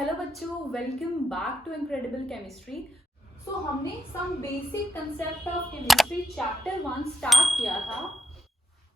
Hello बच्चों, welcome back to incredible chemistry. So हमने some basic concept of chemistry chapter 1 start किया था।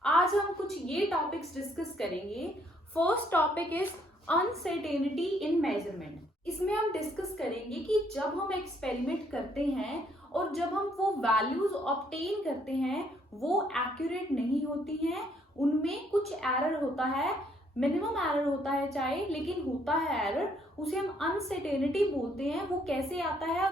आज हम कुछ ये टॉपिक्स डिस्कस करेंगे। First topic is uncertainty in measurement. इसमें हम डिस्कस करेंगे कि जब हम एक्सपेरिमेंट करते हैं और जब हम वो वैल्यूज ऑब्टेन करते हैं वो एक्यूरेट नहीं होती हैं, उनमें कुछ एरर होता है, मिनिमम एरर होता है चाहे, लेकिन होता है एरर, उसे हम अनसर्टेनिटी बोलते हैं। वो कैसे आता है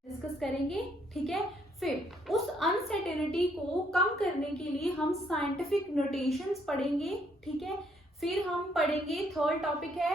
डिस्कस करेंगे, ठीक है। फिर उस अनसर्टेनिटी को कम करने के लिए हम साइंटिफिक नोटेशंस पढ़ेंगे, ठीक है। फिर हम पढ़ेंगे, थर्ड टॉपिक है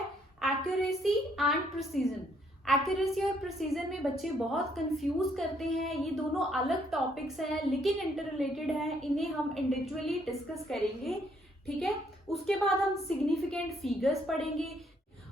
एक्यूरेसी एंड प्रिसीजन। एक्यूरेसी और प्रिसीजन में बच्चे बहुत कंफ्यूज करते हैं। ये दोनों अलग टॉपिक्स हैं लेकिन इंटर रिलेटेड हैं, इन्हें हम इंडिविजुअली डिस्कस करेंगे, ठीक है। उसके बाद हम सिग्निफिकेंट फिगर्स पढ़ेंगे।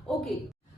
Okay,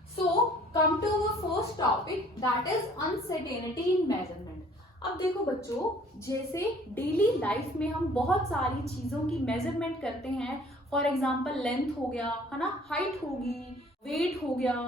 so come to our first topic that is uncertainty in measurement. अब देखो बच्चों, जैसे डेली लाइफ में हम बहुत सारी चीजों की मेजरमेंट करते हैं। फॉर एग्जाम्पल लेंथ हो गया, है ना, हाइट होगी, वेट हो गया,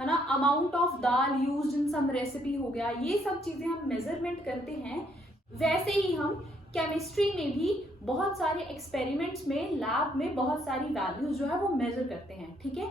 है ना, amount of dal used in some recipe हो गया, ये सब चीजें हम मेजरमेंट करते हैं। वैसे ही हम केमिस्ट्री में भी बहुत सारे एक्सपेरिमेंट्स में, लैब में बहुत सारी वैल्यूज जो है वो मेजर करते हैं, ठीक है।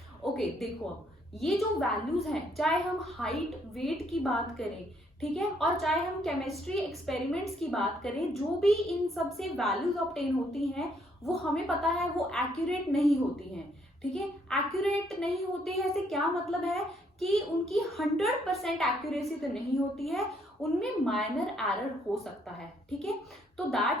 ओके, देखो अब ये जो वैल्यूज हैं, चाहे हम हाइट वेट की बात करें, ठीक है, और चाहे हम केमिस्ट्री एक्सपेरिमेंट्स की बात करें, जो भी इन सब से वैल्यूज ऑब्टेन होती हैं वो हमें पता है वो एक्यूरेट नहीं होती हैं, ठीक है। एक्यूरेट नहीं होती है ऐसे क्या मतलब है कि उनकी 100% एक्यूरेसी तो नहीं होती है, उनमें माइनर एरर हो सकता है, ठीक है। तो दैट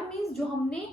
मीन्स जो हमने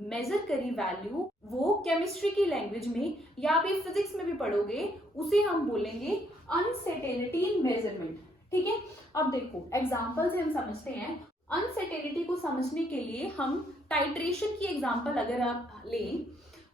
मेजर करी वैल्यू वो केमिस्ट्री की लैंग्वेज में या भी फिजिक्स में भी पढ़ोगे, उसे हम बोलेंगे अनसर्टेनिटी इन मेजरमेंट, ठीक है। अब देखो एग्जांपल से हम समझते हैं। अनसर्टेनिटी को समझने के लिए हम टाइट्रेशन की एग्जांपल अगर आप लें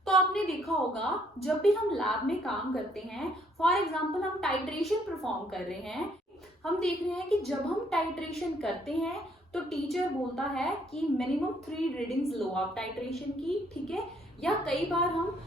तो आपने देखा होगा जब भी हम लैब में काम करते हैं, फॉर एग्जांपल हम टाइट्रेशन परफॉर्म कर रहे हैं, हम देख रहे हैं कि जब हम टाइट्रेशन करते हैं तो टीचर बोलता है कि मिनिमम 3 रीडिंग्स लो आप टाइट्रेशन की, ठीक है, या कई बार हम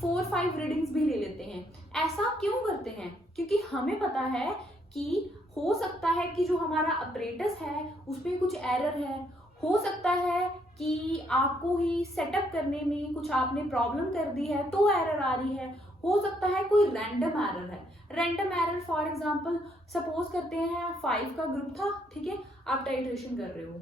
4-5 रीडिंग्स भी ले लेते हैं। ऐसा क्यों करते हैं? क्योंकि हमें पता है कि हो सकता है कि जो हमारा अपरेटस है उसमें कुछ एरर है, हो सकता है कि आपको ही सेटअप करने में कुछ आपने प्रॉब्लम कर दी है तो एरर आ रही है, हो सकता है कोई रैंडम एरर है। Random error for example suppose करते हैं 5 का ग्रुप था, ठीक है, आप टाइट्रेशन कर रहे हो।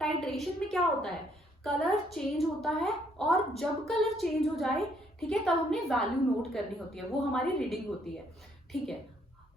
टाइट्रेशन में क्या होता है, कलर चेंज होता है, और जब कलर चेंज हो जाए, ठीक है, तब हमने वैल्यू नोट करनी होती है, वो हमारी रीडिंग होती है, ठीक है।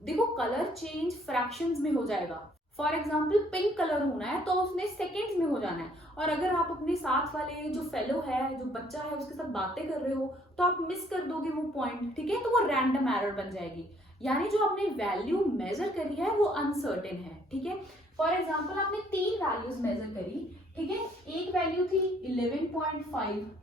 देखो कलर चेंज फ्रैक्शंस में हो जाएगा। फॉर एग्जाम्पल पिंक कलर होना है तो उसने सेकेंड्स में हो जाना है, और अगर आप अपने साथ वाले जो फेलो है, जो बच्चा है, उसके साथ बातें कर रहे हो तो आप मिस कर दोगे वो पॉइंट, ठीक है, तो वो रैंडम एरर बन जाएगी। यानी जो आपने वैल्यू मेजर करी है वो अनसर्टेन है, ठीक है। फॉर एग्जाम्पल आपने 3 वैल्यूज मेजर करी, ठीक है, एक वैल्यू थी 11.5,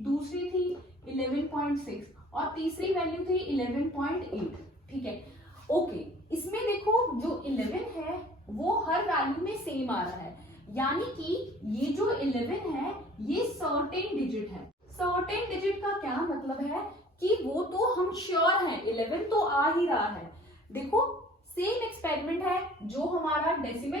दूसरी थी 11.6 और तीसरी वैल्यू थी 11.8, ठीक है। ओके, इसमें देखो जो 11 है वो हर वैल्यू में सेम आ रहा है, यानी कि ये जो 11 है ये सर्टेन डिजिट है। सर्टेन डिजिट का क्या मतलब है कि वो तो हम श्योर हैं 11 तो आ ही रहा है। देखो सेम एक्सपेरिमेंट है, जो हमारा डेसिमल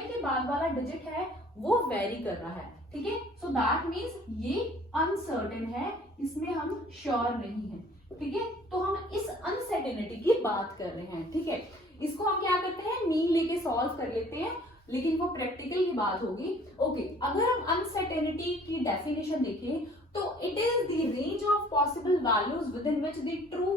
के बाद वाला डिजिट है वो वेरी कर रहा है, ठीक है। सो दैट मीन्स ये अनसर्टेन है, इसमें हम श्योर नहीं है, ठीक है। तो हम इस अनसर्टेनिटी की बात कर रहे हैं, ठीक है। इसको हम क्या करते हैं, मीन लेके सॉल्व कर लेते हैं, लेकिन वो प्रैक्टिकल की बात होगी। ओके, अगर हम अनसर्टेनिटी की डेफिनेशन देखें तो it is the range of possible values with in which the true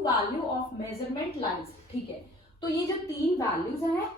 value of measurement lies, ठीक है। तो ये जो 3 वैल्यूज हैं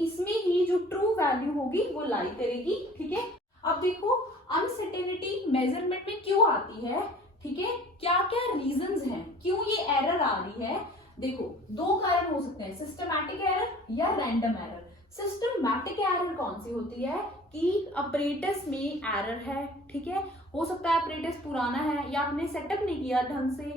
इसमें ही जो ट्रू वैल्यू होगी वो लाई करेगी, ठीक है। अब देखो अनसर्टेनिटी मेजरमेंट में क्यों आती है, ठीक है, क्या क्या रीजंस हैं क्यों ये एरर आ रही है। देखो 2 कारण हो सकते हैं, सिस्टमैटिक एरर या रैंडम एरर। सिस्टमैटिक एरर कौन सी होती है कि अपरेटस में एरर है, ठीक है, हो सकता है अपरेटस पुराना है या आपने सेटअप नहीं किया ढंग से,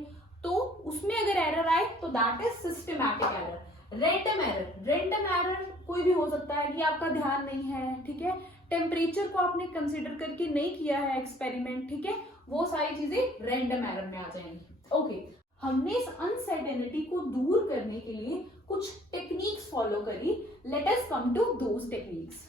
तो उसमें अगर एरर आए तो that is systematic error. Random error कोई भी हो सकता है कि आपका ध्यान नहीं है, ठीक है, टेम्परेचर को आपने कंसिडर करके नहीं किया है एक्सपेरिमेंट, ठीक है, वो सारी चीजें रैंडम एरर में आ जाएंगी। ओके, हमने इस अनसर्टेनिटी को दूर करने के लिए कुछ टेक्निक्स फॉलो करी let us come to those techniques.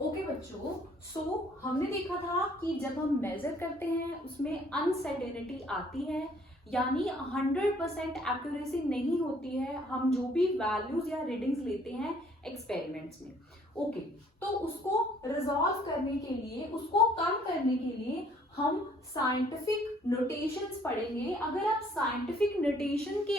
Okay बच्चों, सो हमने देखा था कि जब हम मेजर करते हैं उसमें अनसर्टेनिटी आती है, यानी 100% एक्यूरेसी नहीं होती है हम जो भी वैल्यूज या रीडिंग्स लेते हैं एक्सपेरिमेंट्स में। ओके, तो उसको रिजॉल्व करने के लिए, उसको कम करने के लिए हम साइंटिफिक नोटेशंस पढ़ेंगे। अगर आप साइंटिफिक नोटेशन के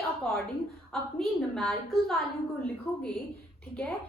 अकॉर्डिंग अपनी न्यूमेरिकल वैल्यू को लिखोगे, ठीक है,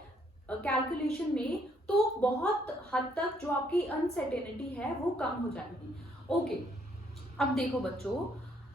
कैलकुलेशन में, तो बहुत हद तक जो आपकी अनसर्टेनिटी है वो कम हो जाएगी। ओके, अब देखो बच्चों,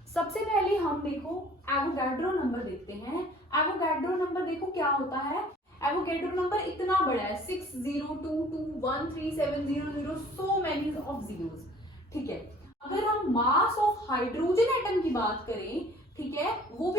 सबसे पहले हम देखो एवोगैड्रो नंबर देखते हैं। एवोगैड्रो नंबर देखो क्या होता है। एवोगैड्रो नंबर इतना बड़ा है, 6022137000, सो मेनी ऑफ जीरोस, ठीक है। अगर हम मास ऑफ हाइड्रोजन एटम की बात करें, ठीक है, वो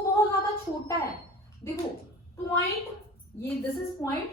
बहुत ज्यादा छोटा है। देखो पॉइंट, ये दिस इज पॉइंट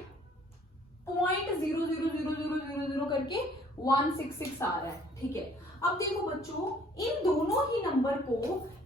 0.00000 करके 166 आ रहा है, ठीक है। अब देखो बच्चों, इन दोनों ही नंबर को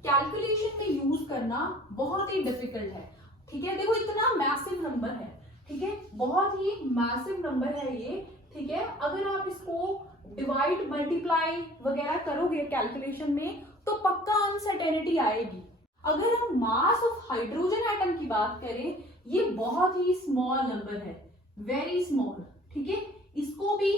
कैलकुलेशन में यूज करना बहुत ही डिफिकल्ट है, ठीक है। देखो इतना मैसिव नंबर है, ठीक है, बहुत ही मैसिव नंबर है ये, ठीक है। अगर आप इसको डिवाइड, मल्टीप्लाई वगैरह करोगे कैलकुलेशन में तो पक्का अनसर्टेनिटी आएगी। अगर हम मास ऑफ हाइड्रोजन एटम की बात करें, ये बहुत ही स्मॉल नंबर है, वेरी स्मॉल, ठीक है। इसको भी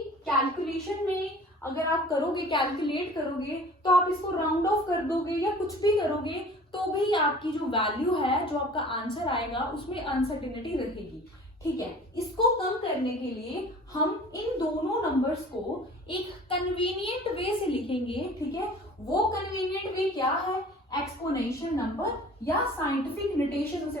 कैलकुलेशन में अगर आप करोगे, कैलकुलेट करोगे, तो आप इसको राउंड ऑफ कर दोगे या कुछ भी करोगे तो भी आपकी जो वैल्यू है, जो आपका आंसर आएगा, उसमें अनसर्टेनिटी रहेगी, ठीक है। इसको कम करने के लिए हम इन दोनों नंबर्स को एक कन्वीनियंट वे से लिखेंगे, ठीक है। वो कन्वीनियंट वे क्या है? एक्सपोनेंशियल नंबर या साइंटिफिक नोटेशन उसे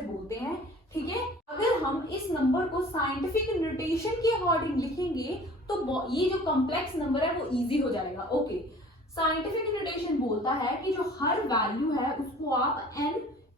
बोलते हैं, ठीक है। अगर हम इस नंबर को साइंटिफिक नोटेशन के अकॉर्डिंग लिखेंगे तो ये जो कॉम्प्लेक्स नंबर है वो इजी हो जाएगा। ओके, साइंटिफिक नोटेशन बोलता है कि जो हर वैल्यू है उसको आप n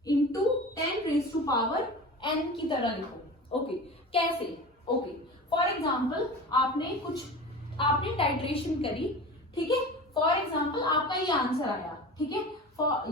इंटू 10⁻n की तरह लिखो। ओके, कैसे? ओके, फॉर एग्जाम्पल आपने टाइट्रेशन करी, ठीक है। फॉर एग्जाम्पल आपका ये आंसर आया, ठीक है,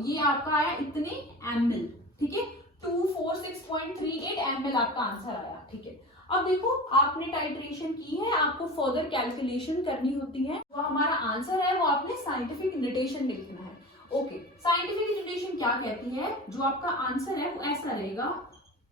ये आपका आया इतने ml, ठीक है, 246.38 ml आपका आंसर आया, ठीक है। अब देखो आपने टाइट्रेशन की है, आपको फर्दर कैलकुलेशन करनी होती है, वो हमारा आंसर है वो आपने साइंटिफिक नोटेशन में लिखना है। ओके, साइंटिफिक नोटेशन क्या कहती है? जो आपका आंसर है वो ऐसा रहेगा,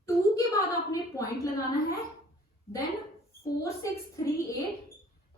2 के बाद आपने पॉइंट लगाना है, देन 4638,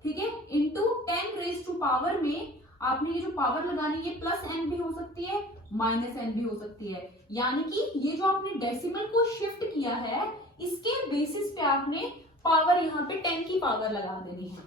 ठीक है, इंटू 10⁻⁴ में आपने ये जो पावर लगानी है प्लस n भी हो सकती है, माइनस n भी हो सकती है, यानी कि ये जो आपने डेसिमल को शिफ्ट किया है इसके बेसिस पे आपने पावर यहाँ पे 10 की पावर लगा देनी है।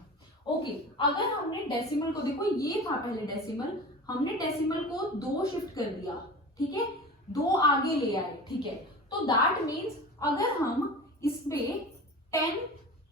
ओके, अगर हमने डेसिमल को, देखो ये था पहले डेसिमल, हमने डेसिमल को 2 शिफ्ट कर दिया, ठीक है, 2 आगे ले आए, ठीक है, तो दैट मीन्स अगर हम इस पे 10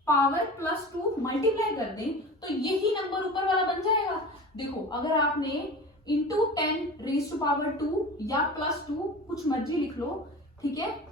पावर प्लस 2 मल्टीप्लाई कर दें तो यही नंबर ऊपर वाला बन जाएगा। देखो अगर आपने इंटू 10⁻² या +2 कुछ मर्जी लिख लो, ठीक है,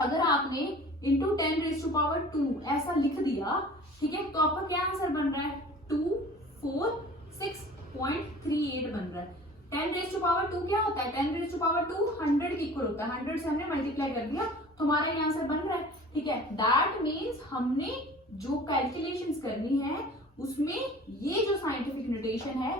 अगर आपने इंटू 10⁻² ऐसा लिख दिया, ठीक है, तो आपका क्या आंसर बन रहा है? 246.38 बन रहा है। 10⁻² क्या होता है? 10⁻² 100 के इक्वल होता है, 100 से हमने मल्टीप्लाई कर दिया तो हमारा ये आंसर बन रहा है, ठीक है। दैट मीन्स हमने जो कैलकुलेशंस करनी है उसमें ये जो साइंटिफिक नोटेशन है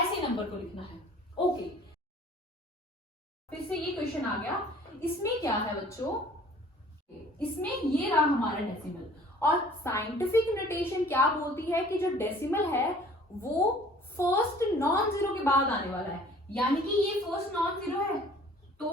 ऐसे नंबर को लिखना है। ओके, फिर से ये क्वेश्चन आ गया, इसमें क्या है बच्चों? इसमें ये रहा हमारा डेसिमल, और साइंटिफिक नोटेशन क्या बोलती है कि जो डेसिमल है वो फर्स्ट नॉन जीरो के बाद आने वाला है, यानी कि ये फर्स्ट नॉन जीरो है तो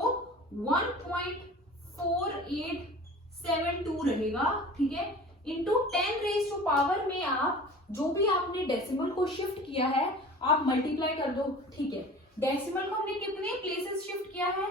1.4872 रहेगा, ठीक है, इंटू 10⁻⁴ में आप जो भी आपने डेसिमल को शिफ्ट किया है आप मल्टीप्लाई कर दो, ठीक है। डेसिमल को हमने कितने प्लेसेस शिफ्ट किया है?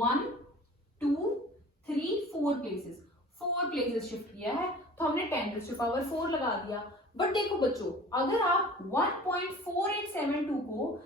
1 2 3 4 प्लेसेस, 4 प्लेसेस शिफ्ट किया है तो हमने 10⁻⁴ लगा दिया। बट देखो बच्चों, अगर आप 1.4872 को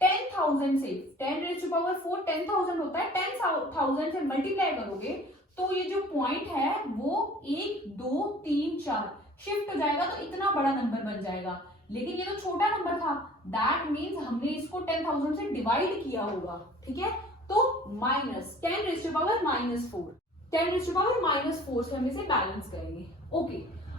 10,000 से, 10⁻⁴ 10,000 होता है, 10,000 से मल्टीप्लाई करोगे तो ये जो पॉइंट है वो 1 2 3 4 शिफ्ट हो जाएगा, तो इतना बड़ा नंबर बन जाएगा। लेकिन ये तो छोटा नंबर था, दैट मीन्स हमने इसको 10,000 से डिवाइड किया होगा, ठीक है, तो -10⁻⁻⁴। 10⁻⁴ से हम इसे बैलेंस करेंगे। ओके,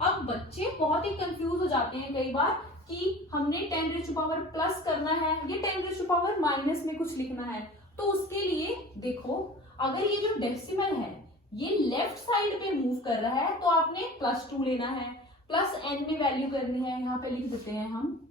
अब बच्चे बहुत ही कंफ्यूज हो जाते हैं कई बार कि हमने 10⁻+ करना है या 10⁻- में कुछ लिखना है। तो उसके लिए देखो, अगर ये जो डेसिमल है ये लेफ्ट साइड पे मूव कर रहा है तो आपने +2 लेना है, प्लस n में वैल्यू करनी है। यहाँ पे लिख देते हैं हम,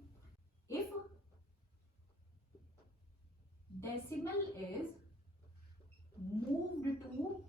if decimal is moved to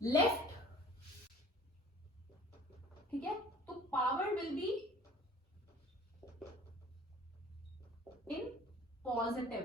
left, ठीक है, तो power will be in positive,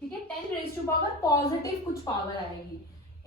ठीक है, 10⁻⁴ पॉजिटिव कुछ पावर आएगी।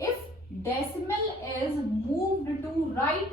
If decimal is moved to right,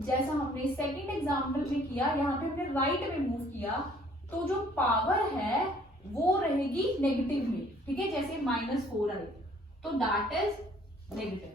जैसा हमने सेकंड एग्जांपल में किया, यहाँ पे हमने राइट में मूव किया, तो जो पावर है वो रहेगी नेगेटिव में, ठीक है, जैसे -4 आए तो दैट इज नेगेटिव,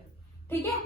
ठीक है।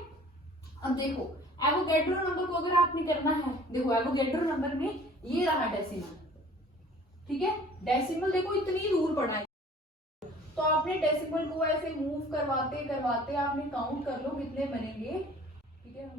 अब देखो एवोगैड्रो नंबर को अगर आपने करना है, देखो एवोगैड्रो नंबर में ये रहा डेसिमल, ठीक है, डेसिमल देखो इतनी दूर पड़ा है, तो आपने डेसिमल को ऐसे मूव करवाते करवाते आपने काउंट कर लो कितने बनेंगे, ठीक है,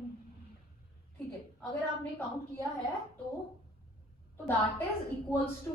ठीक है, अगर आपने काउंट किया है तो दैट इज इक्वल्स टू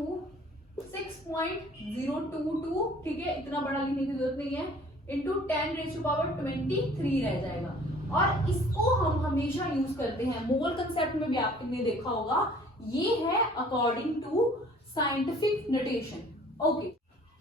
6.022, ठीक है, इतना बड़ा लिखने की जरूरत नहीं है, इंटू 10⁻23 रह जाएगा। और इसको हम हमेशा यूज करते हैं, मोल कंसेप्ट में भी आपने देखा होगा, ये है according to scientific notation. Okay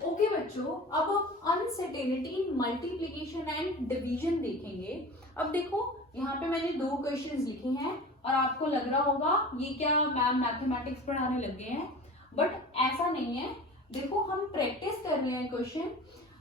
okay बच्चों, अब हम uncertainty in multiplication and division देखेंगे। अब देखो यहाँ पे मैंने 2 क्वेश्चंस लिखे हैं और आपको लग रहा होगा ये क्या मैम मैथमेटिक्स पढ़ाने लग गए हैं, बट ऐसा नहीं है। देखो हम प्रैक्टिस कर रहे हैं क्वेश्चन।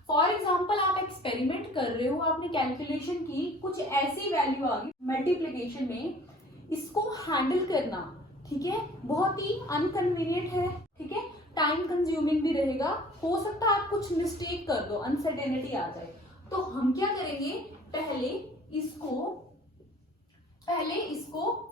फॉर एग्जाम्पल आप एक्सपेरिमेंट कर रहे हो, आपने कैलकुलेशन की, कुछ ऐसी वैल्यू आ गई मल्टीप्लिकेशन में, इसको हैंडल करना, ठीक है, बहुत ही अनकन्वीनियंट है, ठीक है, टाइम कंज्यूमिंग भी रहेगा, हो सकता है आप कुछ मिस्टेक कर दो, अनसर्टेनिटी आ जाए। तो हम क्या करेंगे, पहले इसको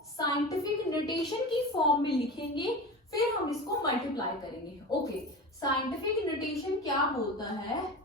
साइंटिफिक नोटेशन की फॉर्म में लिखेंगे, फिर हम इसको मल्टीप्लाई करेंगे। ओके, साइंटिफिक नोटेशन क्या बोलता है,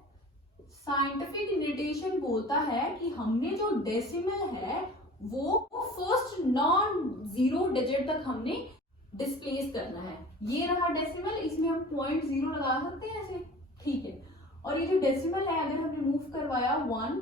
साइंटिफिक नोटेशन बोलता है कि हमने जो डेसिमल है वो फर्स्ट नॉन जीरो डिजिट तक हमने डिस्प्लेस करना है। ये रहा डेसिमल, इसमें हम 0.0 लगा सकते हैं ऐसे, ठीक है, और ये जो डेसिमल है अगर हमने मूव करवाया 1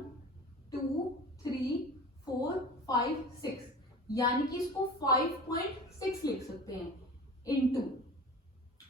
2 3 4 5 6, यानी कि इसको 5.6 लिख सकते हैं, इनटू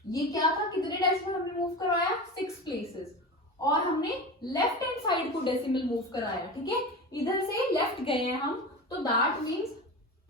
ये क्या था, कितने डेसिमल हमने मूव करवाया, 6 प्लेसेस, और हमने लेफ्ट हैंड साइड को डेसिमल मूव कराया, ठीक है, इधर से लेफ्ट गए हैं हम, तो दैट मींस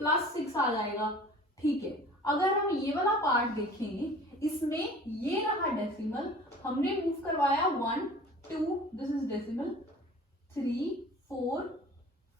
+6 आ जाएगा, ठीक है। अगर हम ये वाला पार्ट देखें, इसमें ये रहा डेसिमल, हमने मूव करवाया 1 2, दिस इज डेसिमल, 3 4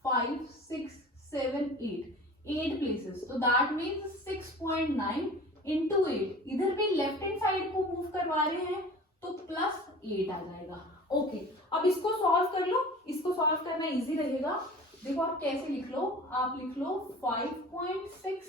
5 6 7 8 प्लेसेस, तो दैट मीन्स 6.9 इंटू 8, इधर भी लेफ्ट हैंड साइड को मूव करवा रहे हैं तो +8 आ जाएगा। ओके, अब इसको सॉल्व कर लो, इसको सॉल्व करना इजी रहेगा। देखो आप कैसे लिख लो, आप लिख लो 5.6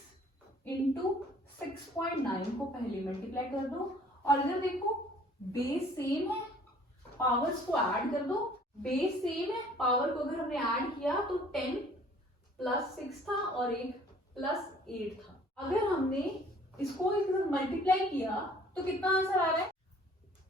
इंटू 6.9 को पहले मल्टीप्लाई कर दो, और इधर देखो बेस सेम है, पावर्स को ऐड कर दो, बेस सेम है, पावर को अगर हमने ऐड किया तो 10 +6 था और एक +8 था। अगर हमने इसको मल्टीप्लाई किया तो कितना आंसर आ रहा है,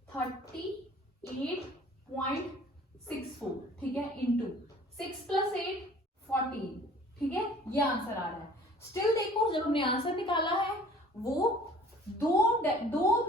38.64, ठीक है, इंटू 6 + 8 14, ठीक है, ये आंसर आ रहा है। स्टिल देखो जब हमने आंसर निकाला है वो दो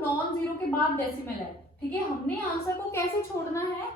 नॉन जीरो के बाद डेसिमल है, ठीक है, हमने आंसर को कैसे छोड़ना है,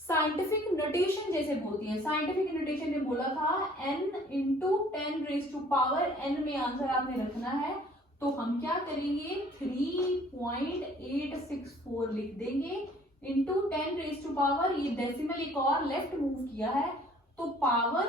साइंटिफिक नोटेशन जैसे बोलती है, साइंटिफिक नोटेशन ने बोला था n इंटू 10⁻⁴ n में आंसर आपने रखना है, तो हम क्या करेंगे 3.864 लिख देंगे इंटू 10⁻⁴, ये डेसिमल एक और लेफ्ट मूव किया है तो पावर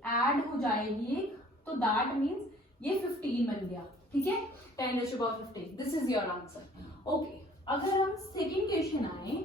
ऐड हो जाएगी एक, तो दैट मीन्स ये 15 बन गया, ठीक है, 10⁻15, this is your answer. Okay, अगर हम सेकेंड क्वेश्चन आए,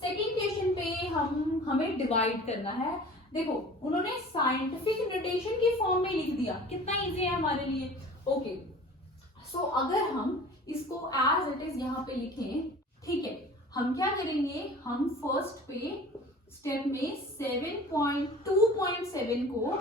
सेकेंड क्वेश्चन पे हमें डिवाइड करना है। देखो उन्होंने साइंटिफिक नोटेशन की फॉर्म में लिख दिया, कितना इजी है हमारे लिए। ओके, सो अगर हम इसको एज इट इज यहाँ पे लिखें, ठीक है, हम क्या करेंगे, हम फर्स्ट पे स्टेप में 2.7 को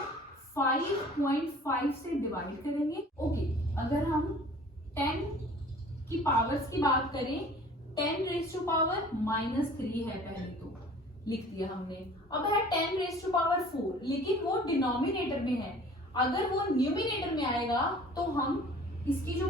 5.5 से डिवाइड करेंगे। ओके, अगर हम 10 की पावर्स की बात करें, 10 रेज़ टू पावर -3 है, पहले तो लिख दिया हमने। अब है 10 रेज़ टू पावर 4, लेकिन वो डिनोमिनेटर में है। अगर वो न्यूमिनेटर में आएगा तो हम इसकी जो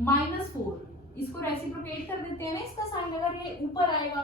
-4 इसको रेसिप्रोकेट कर देते हैं ना, इसका साइन अगर ये ऊपर आएगा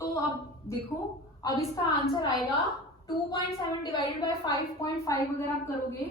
तो अब देखो, अब इसका आंसर आएगा 2.7 डिवाइडेड बाय 5.5 अगर आप करोगे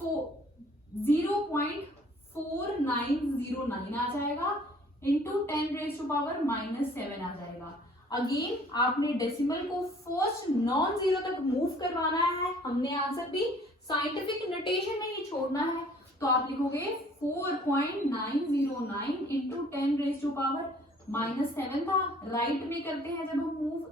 0.4909 आ जाएगा, इंटू 10 रेज़ टू पावर -7 आ जाएगा। अगेन आपने डेसिमल को फर्स्ट नॉन जीरो तक मूव करवाना है, हमने आंसर भी साइंटिफिक नोटेशन में ही छोड़ना है। तो आप लिखोगे 4.909 इंटू 10 रेज़ टू पावर -7 था। राइट में करते हैं, जब हम मूव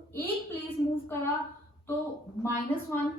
एक प्लेस मूव करा तो -1,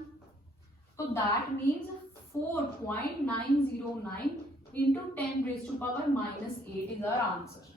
तो that means 4.909 into 10 raise to power -8 is our answer.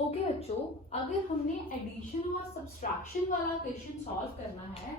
Okay बच्चों, अगर हमने एडिशन और सब्सट्रैक्शन वाला क्वेश्चन सॉल्व करना है,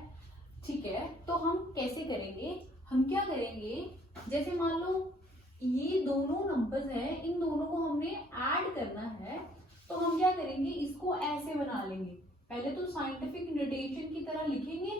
ठीक है, तो हम कैसे करेंगे? हम क्या करेंगे, जैसे मान लो ये दोनों नंबर्स हैं, इन दोनों को हमने ऐड करना है, तो हम क्या करेंगे, इसको ऐसे बना लेंगे। पहले तो साइंटिफिक नोटेशन की तरह लिखेंगे,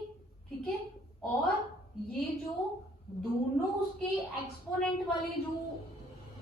ठीक है, और ये जो दोनों उसके एक्सपोनेंट वाले जो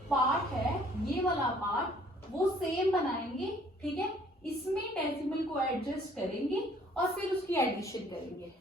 पार्ट है, ये वाला पार्ट वो सेम बनाएंगे, ठीक है। इसमें डेसिमल को एडजस्ट करेंगे और फिर उसकी एडिशन करेंगे।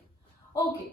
ओके,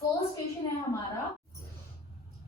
फर्स्ट क्वेश्चन है हमारा।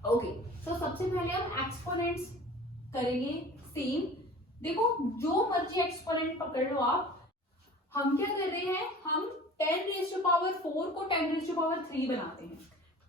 ओके, तो सबसे पहले हम एक्सपोनेंट्स करेंगे सेम। देखो, जो मर्जी एक्सपोनेंट पकड़ लो आप। हम क्या कर रहे हैं, हम 10 रेज़ टू पावर 4 को 10 रेज़ टू पावर 3 बनाते हैं,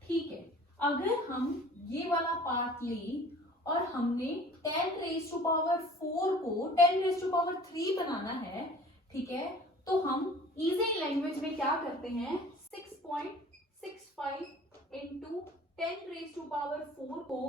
ठीक है। अगर हम ये वाला पार्ट लें और हमने 10 रेज़ टू पावर 4 को 10 रेज़ टू पावर 3 बनाना है, ठीक है, तो हम इजी लैंग्वेज में क्या करते हैं, 6.65 इंटू 10 रेज़ टू पावर 4 को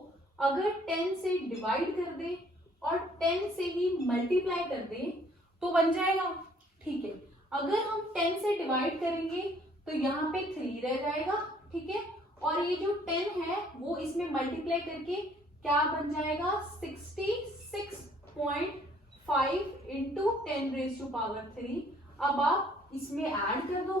अगर 10 से डिवाइड कर दे और 10 से ही मल्टीप्लाई कर दे तो बन जाएगा, ठीक है। अगर हम 10 से डिवाइड करेंगे तो यहाँ पे 3 रह जाएगा, ठीक है, और ये जो 10 है वो इसमें मल्टीप्लाई करके क्या बन जाएगा, 66.5 इंटू 10 रेज़ टू पावर 3। अब आप इसमें ऐड कर दो,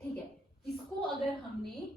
ठीक है। इसको अगर हमने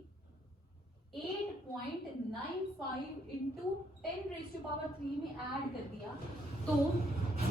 8.95 इंटू 10 रेज़ टू पावर 3 में ऐड कर दिया, तो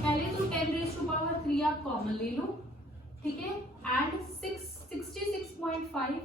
पहले तो 10 रेज़ टू पावर 3 आप कॉमन ले लो, ठीक है, एंड 66.5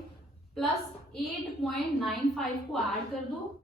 प्लस 8.95 को ऐड कर दो,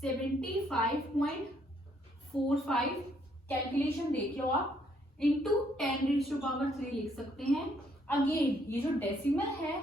75.45 कैलकुलेशन देख लो आप, इंटू 10 रेज़ टू पावर 3 लिख सकते हैं। अगेन ये जो डेसिमल है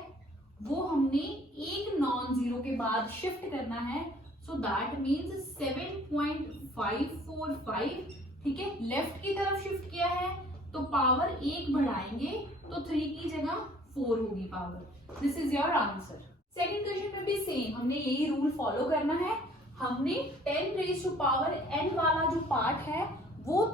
वो हमने एक नॉन जीरो के बाद शिफ्ट करना है, सो दैट मीन्स 7.545, ठीक है। लेफ्ट की तरफ शिफ्ट किया है तो पावर 1 बढ़ाएंगे तो 3 की जगह 4 होगी power. This is your answer. Second question में भी सेम हमने यही रूल फॉलो करना है। हमने 10 रेज़ टू पावर n वाला जो पार्ट है वो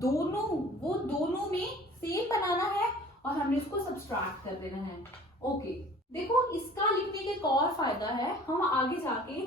दोनों में सेम बनाना है और हमने इसको सब्सट्रैक्ट कर देना है। ओके, देखो इसका लिखने के एक और फायदा है, हम आगे जाके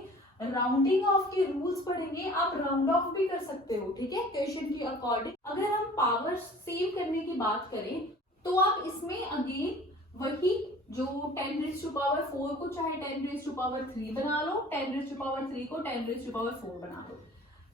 राउंडिंग ऑफ के रूल्स पढ़ेंगे, आप राउंड ऑफ भी कर सकते हो, ठीक है, क्वेश्चन के अकॉर्डिंग। अगर हम पावर सेव करने की बात करें तो आप इसमें अगेन वही जो 10 रेज़ टू पावर 4 को चाहे 10 रेज़ टू पावर 3 बना लो, 10 रेज़ टू पावर 3 को 10 रेज़ टू पावर 4 बना लो,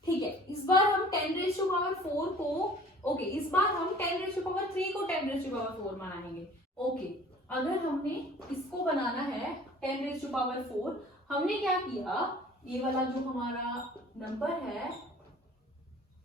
ठीक है। इस बार हम 10 रेज़ टू पावर 4 को इस बार हम 10 रेज़ टू पावर 3 को 10 रेज़ टू पावर 4 बनाएंगे। ओके, अगर हमने इसको बनाना है 10 रेज़ टू पावर 4, हमने क्या किया, ये वाला जो हमारा नंबर है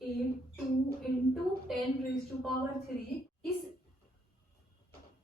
2 इंटू 10 रेज़ टू पावर 3, इस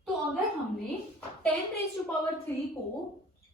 तो अगर हमने 10 रेज़ टू पावर 3 को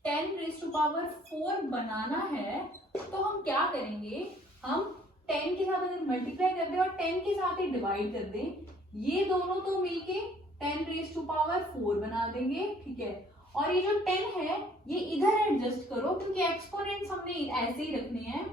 10 रेज़ टू पावर 4 बनाना है तो हम क्या करेंगे, हम 10 के साथ अगर मल्टीप्लाई कर दें और 10 के साथ ही डिवाइड कर दें, ये दोनों तो मिलके 10 रेज़ टू पावर 4 बना देंगे, ठीक है। और ये जो 10 है ये इधर एडजस्ट करो क्योंकि एक्सपोनेंट्स हमने ऐसे ही रखने हैं।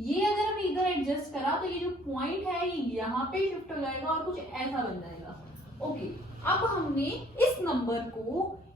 ये अगर हम इधर एडजस्ट करा तो ये जो पॉइंट है ये यहाँ पे शिफ्ट हो जाएगा और कुछ ऐसा बन जाएगा। ओके, अब हमने इस नंबर को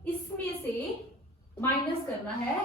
इसमें से माइनस करना है,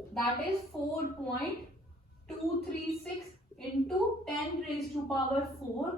that is 4.236 into 10⁻⁴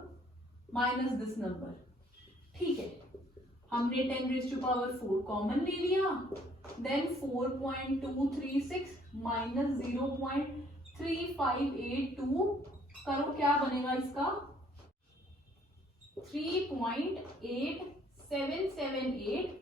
minus this number. ठीक है, हमने 10⁻⁴ कॉमन ले लिया, देन 4.236 माइनस 0.3582 करो, क्या बनेगा इसका 3.8778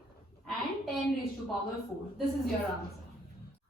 and 10⁻⁴. This is your answer.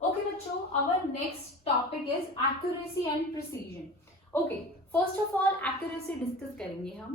Okay बच्चों, our next topic is accuracy and precision. Okay, first of all accuracy discuss करेंगे हम।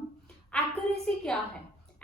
accuracy क्या है?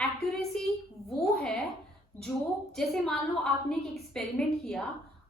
accuracy वो है जो, जैसे मान लो आपने एक एक्सपेरिमेंट किया,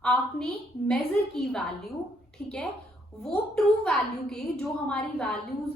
आपने मेजर की वैल्यू, ठीक है, वो ट्रू वैल्यू के जो हमारी वैल्यूज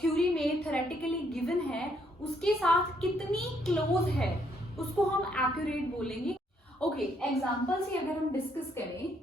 थ्योरी में थ्योरेटिकली गिवन है उसके साथ कितनी क्लोज है उसको हम एक्यूरेट बोलेंगे। ओके, एग्जांपल से अगर हम डिस्कस करें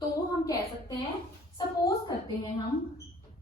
तो हम कह सकते हैं, सपोज करते हैं हम,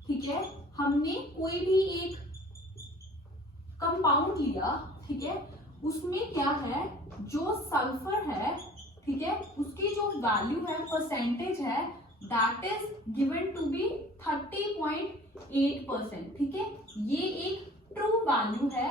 ठीक है, हमने कोई भी एक कंपाउंड लिया, ठीक है, उसमें क्या है, जो सल्फर है, ठीक है, उसकी जो वैल्यू है, परसेंटेज है, that is given to be 30.8%। ठीक है, ये एक ट्रू वैल्यू है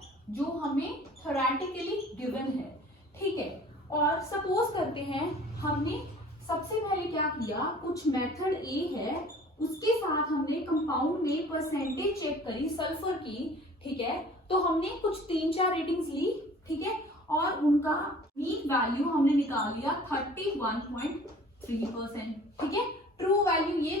जो हमें थ्योरेटिकली गिवन है। ठीक है, और सपोज करते हैं हमने सबसे पहले क्या किया, कुछ मेथड ए है, उसके साथ हमने कंपाउंड में परसेंटेज चेक करी सल्फर की, ठीक है, तो हमने कुछ 3-4 रीडिंग्स ली, ठीक है, और उनका मीन वैल्यू हमने निकाल लिया 31.3%। ठीक है, ट्रू वैल्यू ये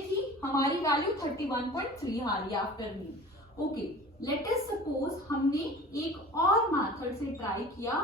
थी, हमारी वैल्यू 31.3 आ रही है after mean. Okay, let us suppose हमने एक और मेथड से ट्राई किया,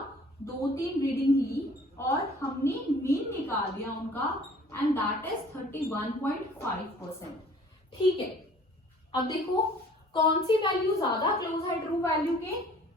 2-3 रीडिंग ली और हमने मीन निकाल दिया उनका, एंड दैट इज 31.5%। ठीक है, अब देखो कौन सी वैल्यू ज्यादा क्लोज है ट्रू वैल्यू के,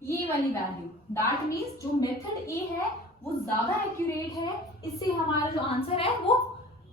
ये वाली वैल्यू, दैट मीन्स जो मेथड ए है वो ज्यादा एक्यूरेट है, इससे हमारा जो आंसर है वो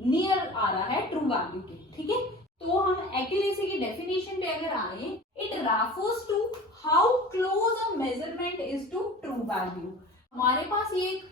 नियर आ रहा है ट्रू वैल्यू के। ठीक है, तो हम एक्यूरेसी की डेफिनेशन पे अगर आए, it refers to how close a measurement is to true value. हमारे पास ये एक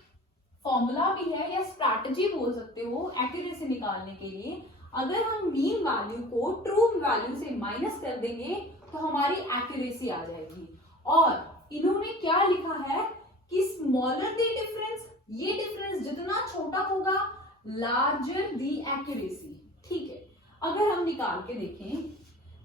फॉर्मूला भी है या स्ट्रैटेजी बोल सकते हो एक्यूरेसी निकालने के लिए। अगर हम मीन वैल्यू को ट्रू वैल्यू से माइनस कर देंगे तो हमारी एक्यूरेसी आ जाएगी। और इन्होंने क्या लिखा है कि स्मॉलर द डिफरेंस, ये डिफरेंस जितना छोटा होगा लार्जर द एक्यूरेसी। ठीक है, अगर हम निकाल के देखें,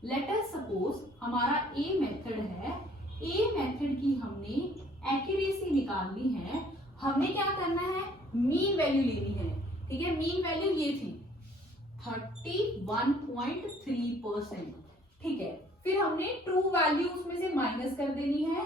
लेट अस सपोज हमारा ए मेथड है, ए मेथड की हमने एक्यूरेसी निकालनी है, हमें क्या करना है, मीन वैल्यू लेनी है। ठीक है, मीन वैल्यू ये थी 31.3%। ठीक है, फिर हमने ट्रू वैल्यू उसमें से माइनस कर देनी है,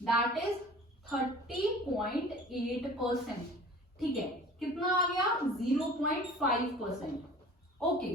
दैट इज 30.8%। ठीक है, कितना आ गया 0.5%। ओके,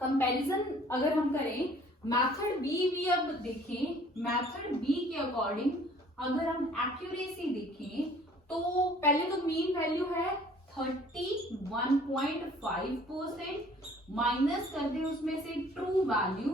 कंपैरिजन अगर हम करें मेथड बी भी, अब देखें मेथड बी के अकॉर्डिंग अगर हम एक्यूरेसी देखें तो पहले तो मीन वैल्यू है 31.5%, माइनस कर दे उसमें से ट्रू वैल्यू,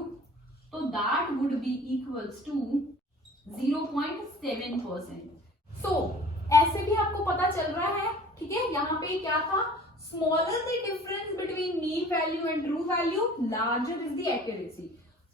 तो that would be equals to 0.7%। सो ऐसे भी आपको पता चल रहा है, ठीक है, यहाँ पे क्या था, smaller the difference between mean value and true value, larger is the accuracy.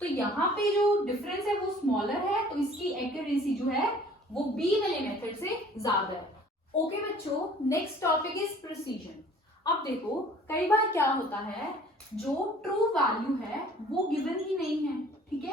तो यहाँ पे जो डिफरेंस है वो स्मॉलर है, तो इसकी एक्यूरेसी जो है वो बी वाले मेथड से ज्यादा है। ओके बच्चों, नेक्स्ट टॉपिक इज प्रिसीजन। अब देखो कई बार क्या होता है, जो ट्रू वैल्यू है वो गिवन ही नहीं है। ठीक है,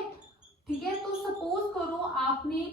ठीक है, तो सपोज करो आपने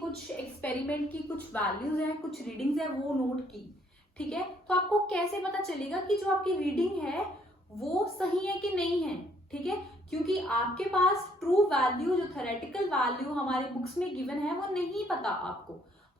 कुछ एक्सपेरिमेंट की कुछ वैल्यूज है, कुछ रीडिंग्स है वो नोट की। ठीक है, तो आपको कैसे पता चलेगा कि जो आपकी रीडिंग है वो सही है कि नहीं है। ठीक है, क्योंकि आपके पास ट्रू वैल्यू, जो थ्योरेटिकल वैल्यू हमारे बुक्स में गिवन है वो नहीं पता आपको,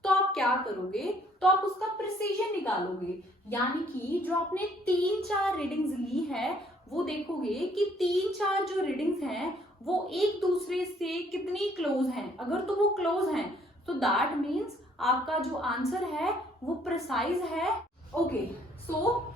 तो आप क्या करोगे, तो आप उसका प्रिसीजन निकालोगे, यानी कि जो आपने 3-4 रीडिंग्स ली है वो देखोगे कि 3-4 जो रीडिंग्स हैं वो एक दूसरे से कितनी क्लोज हैं। अगर तो वो क्लोज हैं तो दैट मीन्स आपका जो आंसर है वो प्रिसाइज है। Okay, so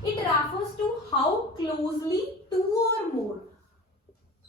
it refers to how closely 2 or more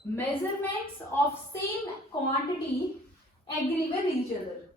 measurements of same quantity agree with each other।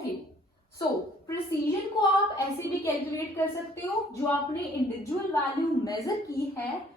Okay, so precision को आप ऐसे भी कैलकुलेट कर सकते हो, जो आपने इंडिविजुअल वैल्यू मेजर की है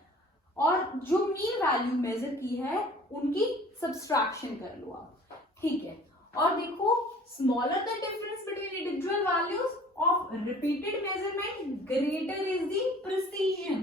और जो मीन वैल्यू मेजर की है उनकी सब्सट्रैक्शन कर लो आप, ठीक है। और देखो, smaller the difference between individual values of repeated measurement greater is the precision.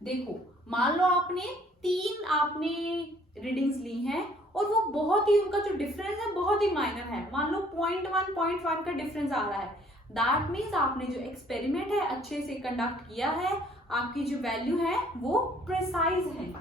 देखो, मान लो आपने 3 रीडिंग्स ली हैं और वो बहुत ही, उनका जो डिफरेंस है बहुत ही माइनर है, मान लो 0.1 0.1 का डिफरेंस आ रहा है, दैट मीन्स आपने जो एक्सपेरिमेंट है अच्छे से कंडक्ट किया है, आपकी जो वैल्यू है वो प्रिसाइज है।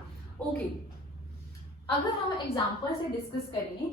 ओके, अगर हम एग्जांपल से डिस्कस करें,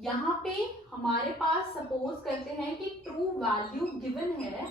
यहाँ पे हमारे पास सपोज करते हैं कि ट्रू वैल्यू गिवन है,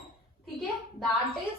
ठीक है, दैट इज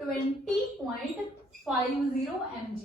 20.50 mg,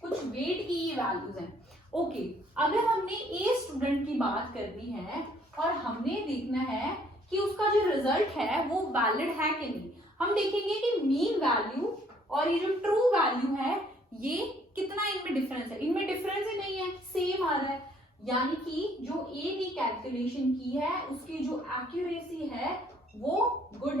कुछ वेट की वैल्यूज हैं। ओके, अगर हमने ए स्टूडेंट की बात करनी है और हमने देखना है कि उसका जो रिजल्ट है वो वैलिड है कि नहीं, हम देखेंगे कि मीन वैल्यू और ये जो ट्रू वैल्यू है ये कितना इनमें डिफरेंस है। इनमें डिफरेंस ही नहीं है, सेम आ रहा है, यानी कि जो ए ने कैलकुलेशन की है उसकी जो एक्यूरेसी है वो गुड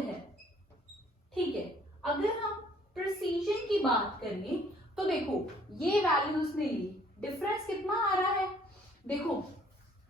है, ठीक है। अगर हम प्रिसीजन की बात करें तो देखो, ये वैल्यू उसने ली, डिफरेंस कितना आ रहा है, देखो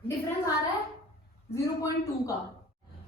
डिफरेंस आ रहा है 0.2 का,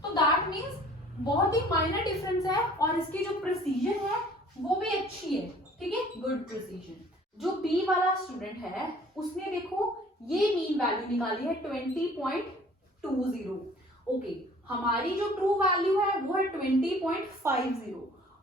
तो दैट मीन्स बहुत ही माइनर डिफरेंस है और इसकी जो प्रिसीजन है वो भी अच्छी है, ठीक है, गुड प्रिसीजन। जो बी वाला स्टूडेंट है उसने देखो ये मीन वैल्यू निकाली है 20.20। ओके, हमारी जो ट्रू वैल्यू है वो है 20.50,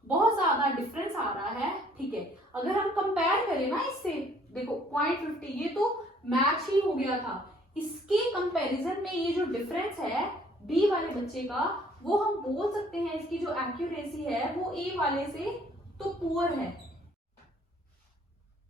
बहुत ज्यादा डिफरेंस आ रहा है, ठीक है। अगर हम कंपेयर करें ना इससे, देखो 0.50 ये तो मैच ही हो गया था, इसके कंपैरिजन में ये जो डिफरेंस है बी वाले बच्चे का, वो हम बोल सकते हैं इसकी जो एक्यूरेसी है वो ए वाले से तो पुअर है।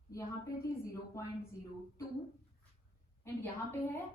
यहाँ पे थी 0.02 एंड यहाँ पे है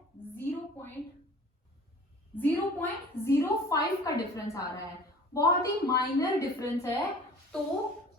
0.05 का डिफरेंस आ रहा है, बहुत ही माइनर डिफरेंस है, तो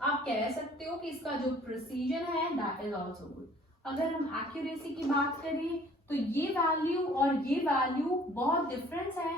आप कह सकते हो कि इसका जो प्रिसीजन है दैट इज आल्सो गुड। अगर हम एक्यूरेसी की बात करें तो ये वैल्यू और ये वैल्यू बहुत डिफरेंस है,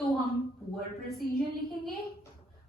तो हम पुअर प्रिसीजन लिखेंगे,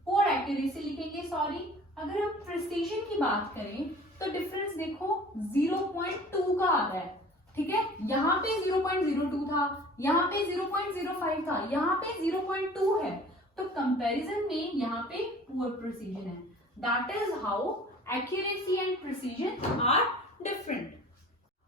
पुअर एक्यूरेसी लिखेंगे, सॉरी। अगर हम प्रिसीजन की बात करें तो डिफरेंस देखो 0.2 का आ रहा है, ठीक है, यहाँ पे 0.02 था, यहाँ पे 0.05 था, यहाँ पे 0.2 है, तो कंपैरिजन में यहाँ पे पुअर प्रिसीजन है। That is how accuracy and precision are different.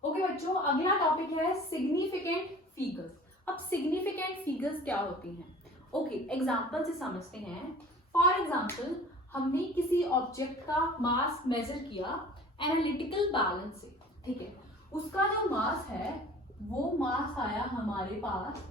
Okay बच्चों, अगला टॉपिक है सिग्निफिकेंट फिगर्स। अब सिग्निफिकेंट फिगर्स क्या होती हैं? ओके, एग्जांपल से समझते हैं। फॉर एग्जांपल, हमने किसी ऑब्जेक्ट का मास मेजर किया एनालिटिकल बैलेंस से, ठीक है, उसका जो मास है वो मास आया हमारे पास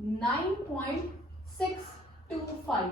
9.625,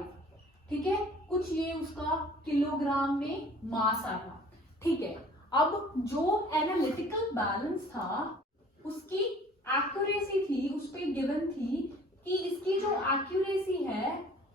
ठीक है, कुछ ये उसका किलोग्राम में मास आया, ठीक है। अब जो एनालिटिकल बैलेंस था उसकी एक्यूरेसी थी, उस पे गिवन थी कि इसकी जो एक्यूरेसी है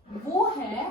वो है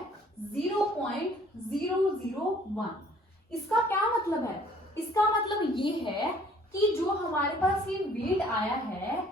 0.001। इसका क्या मतलब है? इसका मतलब ये है कि जो हमारे पास ये वेट आया है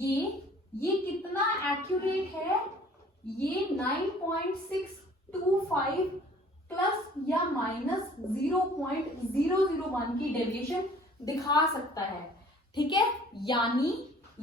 ये कितना एक्यूरेट है, ये 9.625 प्लस या माइनस 0.001 की डेविएशन दिखा सकता है, ठीक है। यानी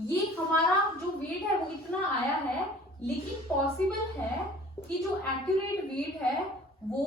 ये हमारा जो वेट है वो इतना आया है, लेकिन पॉसिबल है कि जो एक्यूरेट वेट है वो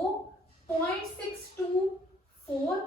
0.624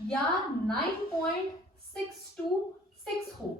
या 9.626 हो,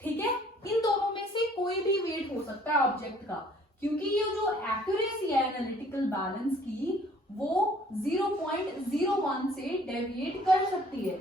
ठीक है। इन दोनों में से कोई भी वेट हो सकता है ऑब्जेक्ट का, क्योंकि ये जो एक्यूरेसी है एनालिटिकल बैलेंस की वो 0.01 से डेविएट कर सकती है।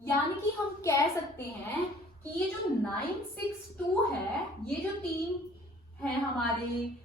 यानी कि हम कह सकते हैं कि ये जो 962 है, ये जो 3 है हमारे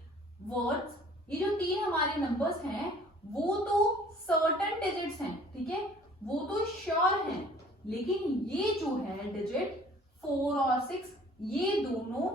वर्ड्स, ये जो 3 हमारे नंबर्स हैं वो तो सर्टेन डिजिट्स हैं, ठीक है, वो तो श्योर हैं, लेकिन ये जो है डिजिट 4 और 6 ये दोनों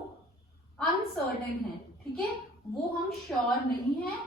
अनसर्टेन हैं, ठीक है, वो हम श्योर नहीं है।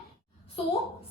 सो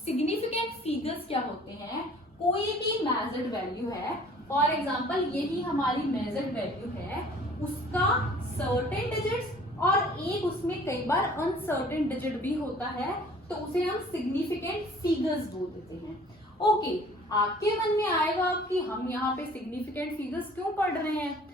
सिग्निफिकेंट फिगर्स क्या होते हैं? कोई भी मेजर्ड वैल्यू है, फॉर एग्जांपल यही हमारी मेजर्ड वैल्यू है, उसका सर्टेन डिजिट्स और एक उसमें में कई बार अनसर्टेन डिजिट भी होता है तो उसे हम सिग्निफिकेंट फिगर्स बोल देते हैं। ओके, आपके मन में आएगा कि हम यहाँ पे सिग्निफिकेंट फिगर्स क्यों पढ़ रहे हैं।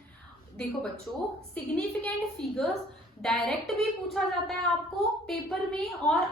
देखो बच्चों, सिग्निफिकेंट फिगर्स डायरेक्ट भी पूछा जाता है आपको पेपर में, और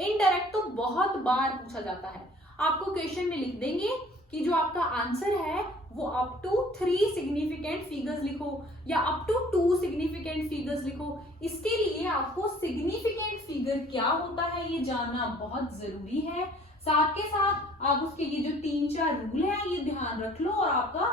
इनडायरेक्ट तो बहुत बार पूछा जाता है। आपको क्वेश्चन में लिख देंगे कि जो आपका आंसर है वो अप टू 3 सिग्निफिकेंट फिगर्स लिखो या अप टू 2 सिग्निफिकेंट फिगर्स लिखो। इसके लिए आपको सिग्निफिकेंट फिगर क्या होता है ये जानना बहुत जरूरी है। साथ के साथ आप उसके ये जो 3-4 रूल है ये ध्यान रख लो और आपका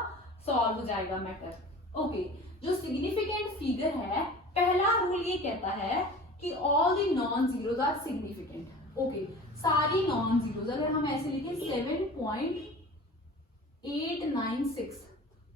सॉल्व हो जाएगा मैटर। ओके, जो सिग्निफिकेंट फिगर है, पहला रूल ये कहता है कि all the non zeros are significant. Okay, सारी नॉन जीरोस, अगर हम ऐसे लिखें 7.896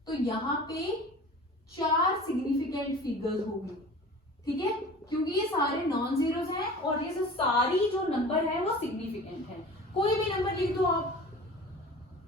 तो यहाँ पे 4 सिग्निफिकेंट फिगर्स होगी। ठीक है, क्योंकि ये सारे नॉन जीरोस हैं और ये सारी जो नंबर है वो सिग्निफिकेंट है। कोई भी नंबर लिख दो आप,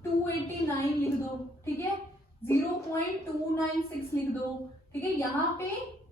289 लिख दो, ठीक है, 0.296 लिख दो, ठीक है। यहाँ पे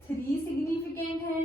3 सिग्निफिकेंट है,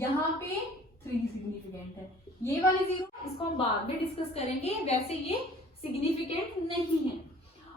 यहाँ पे 3 सिग्निफिकेंट है। ये वाली 0 इसको हम बाद में डिस्कस करेंगे, वैसे ये सिग्निफिकेंट नहीं है।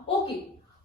ओके,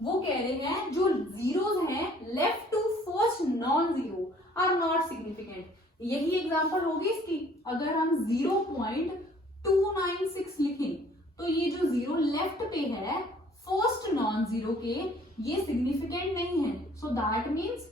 वो कह रहे हैं जो जीरोस हैं left to first non zero are not significant. यही एग्जांपल होगी इसकी। अगर हम 0.296 लिखें तो ये जो 0 लेफ्ट पे है फर्स्ट नॉन जीरो के, ये सिग्निफिकेंट नहीं है। सो दैट मीन्स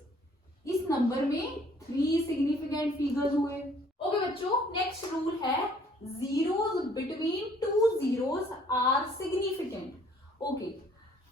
इस नंबर में 3 सिग्निफिकेंट फिगर्स हुए। ओके बच्चों, नेक्स्ट रूल है zeros between 2 zeros are significant. Okay,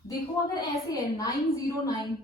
देखो अगर ऐसे है 909,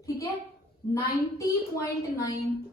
ठीक है, 90.9,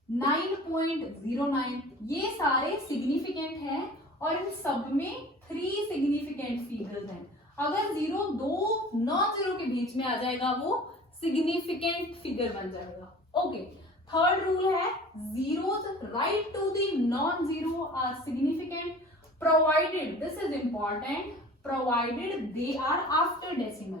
9.09, ये सारे सिग्निफिकेंट हैं और इन सब में 3 सिग्निफिकेंट फिगर्स हैं। अगर 0 दो नॉन जीरो के बीच में आ जाएगा वो सिग्निफिकेंट फिगर बन जाएगा। ओके, थर्ड रूल है zeros right to the non zero are significant provided, this is important, provided they are after decimal.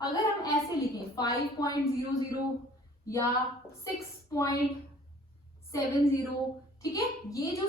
अगर हम ऐसे लिखें 5.00 या 6.70, ठीक है, ये जो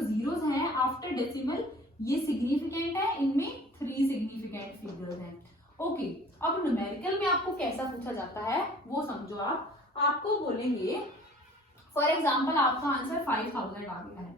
जीरोस हैं आफ्टर डेसिमल ये सिग्निफिकेंट है, इनमें 3 सिग्निफिकेंट फिगर्स हैं। ओके, अब न्यूमेरिकल में आपको कैसा पूछा जाता है वो समझो। आपको बोलेंगे फॉर एग्जाम्पल आपका आंसर 5000 आ गया है,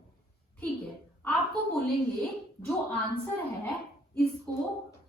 ठीक है, आपको बोलेंगे जो आंसर है इसको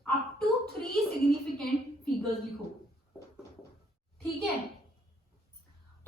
अप टू 3 सिग्निफिकेंट फिगर्स लिखो, ठीक है।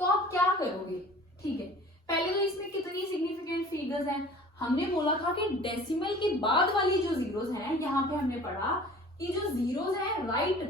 तो आप क्या करोगे, ठीक है, पहले तो इसमें कितनी सिग्निफिकेंट फिगर्स हैं, हमने बोला था कि डेसिमल के बाद वाली जो जीरोस हैं, यहाँ पे हमने पढ़ा कि जो जीरोस हैं right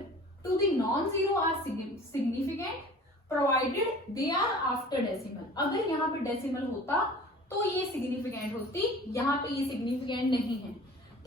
to the non zero are significant provided they are after decimal. अगर यहाँ पे डेसिमल होता तो ये सिग्निफिकेंट होती, यहाँ पे ये सिग्निफिकेंट नहीं है,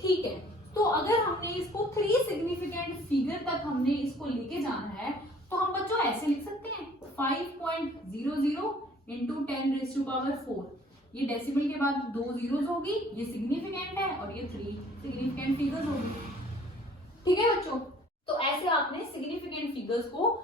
ठीक है। तो अगर हमने इसको 3 सिग्निफिकेंट फिगर तक हमने इसको लेके जाना है तो हम बच्चों ऐसे लिख सकते हैं 5.00 इंटू 10⁴। ये डेसिमल के बाद 2 जीरोस होगी, ये सिग्निफिकेंट है, और ये 3 सिग्निफिकेंट फिगर्स होगी, ठीक है बच्चों। तो ऐसे आपने सिग्निफिकेंट फिगर्स को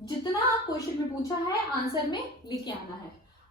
जितना क्वेश्चन में पूछा है आंसर में लिखे आना है।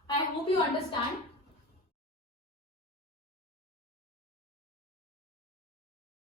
I hope you understand.